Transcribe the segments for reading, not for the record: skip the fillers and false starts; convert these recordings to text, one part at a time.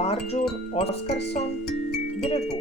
Bardžur Oskarson, drevo.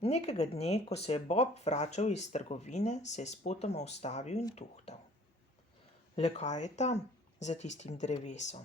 Nekega dne, ko se je Bob vračal iz trgovine, se je spotoma ustavil in tuhtal. Le kaj je tam, za tistim drevesom?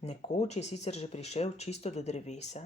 Nekoč je sicer že prišel čisto do drevesa,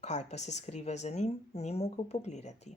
kaj pa se skriva za njim, ni mogel pogledati.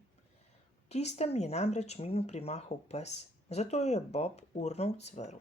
V tistem je namreč mimo primahal pes, zato je Bob urno ucvrl.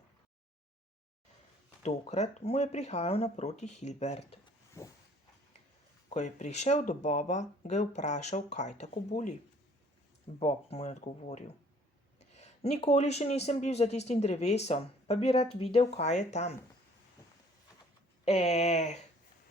Tokrat mu je prihajal naproti Hilbert. Ko je prišel do Boba, ga je vprašal, kaj tako boli. Bob mu je odgovoril: Nikoli še nisem bil za tistim drevesom, pa bi rad videl, kaj je tam.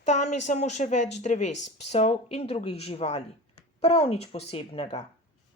Tam je samo še več dreves, psov in drugih živali. Prav nič posebnega,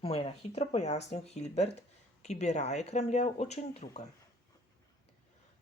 mu je na hitro pojasnil Hilbert, ki bi raje kramljal o čem drugem.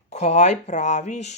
Kaj praviš?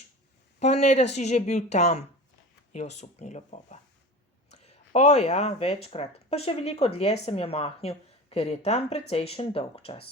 Pa ne, da si že bil tam, je osupnilo Boba. O ja, večkrat, pa še veliko dlje sem jo mahnil, ker je tam precejšen dolgčas.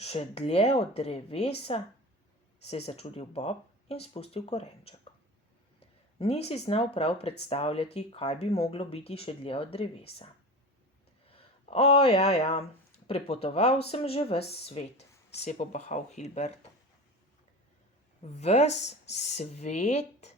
Še dlje od drevesa, se je začudil Bob in spustil korenček. Ni si znal prav predstavljati, kaj bi moglo biti še dlje od drevesa. O ja, prepotoval sem že ves svet, se je pobahal Hilbert. Ves svet?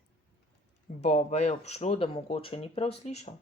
Boba je obšlo, da mogoče ni prav slišal.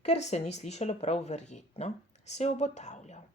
Ker se ni slišalo prav verjetno, se je obotavljal.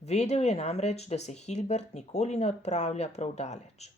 Vedel je namreč, da se Hilbert nikoli ne odpravlja prav daleč.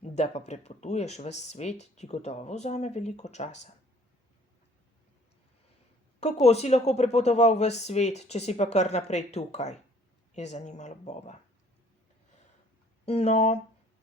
Da pa prepotuješ ves svet, ti gotovo vzame veliko časa. Kako si lahko prepotoval ves svet, če si pa kar naprej tukaj? Je zanimalo Boba. No,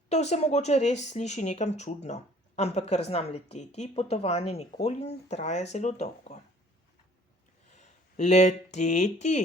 to se mogoče res sliši nekam čudno, ampak ker znam leteti, potovanje nikoli ne traja zelo dolgo. Leteti?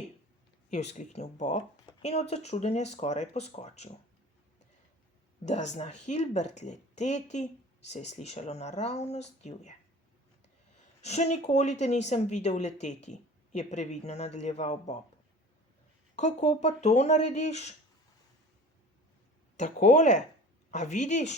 Je vzkliknil Bob in od začudenja skoraj poskočil. Da zna Hilbert leteti, se je slišalo naravnost divje. Še nikoli te nisem videl leteti, je previdno nadaljeval Bob. Kako pa to narediš? Takole, a vidiš?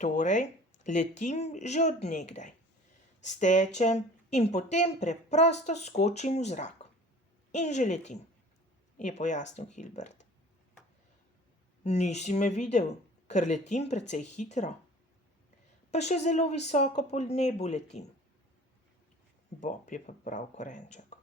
Torej, letim že od nekdaj. Stečem in potem preprosto skočim v zrak. In že letim, je pojasnil Hilbert. Nisi me videl, ker letim precej hitro. Pa še zelo visoko po nebu letim. Bob je pobral korenček.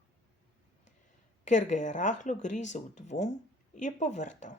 Ker ga je rahlo grizel dvom, je povrtal.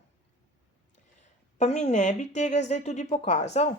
Pa mi ne bi tega zdaj tudi pokazal?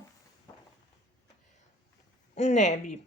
Ne bi.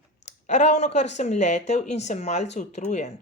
Ravnokar sem letel in sem malce utrujen.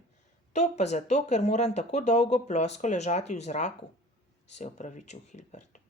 To pa zato, ker moram tako dolgo plosko ležati v zraku, se je opravičil Hilbert.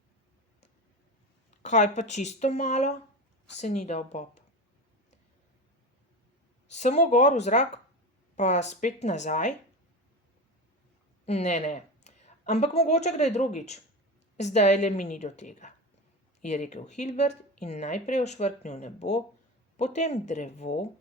Kaj pa čisto malo? Se ni dal Bob. Samo gor v zrak, pa spet nazaj? Ne, ampak mogoče kdaj drugič. Zdajle mi ni do tega, je rekel Hilbert in najprej ošvrknil nebo, potem drevo,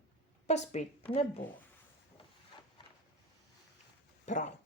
pa spet nebo. Prav,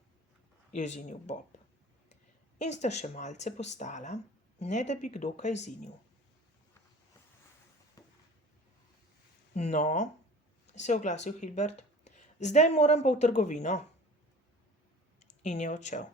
je zinil Bob. In sta še malce postala, ne da bi kdo kaj zinil. No, se je oglasil Hilbert, zdaj moram pa v trgovino. In je odšel.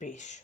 Peš.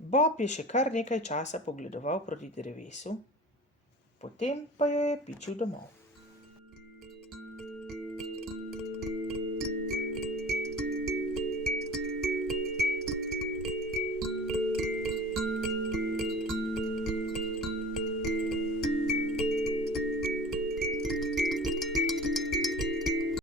Bob je še kar nekaj časa pogledoval proti drevesu, potem pa jo je pičil domov.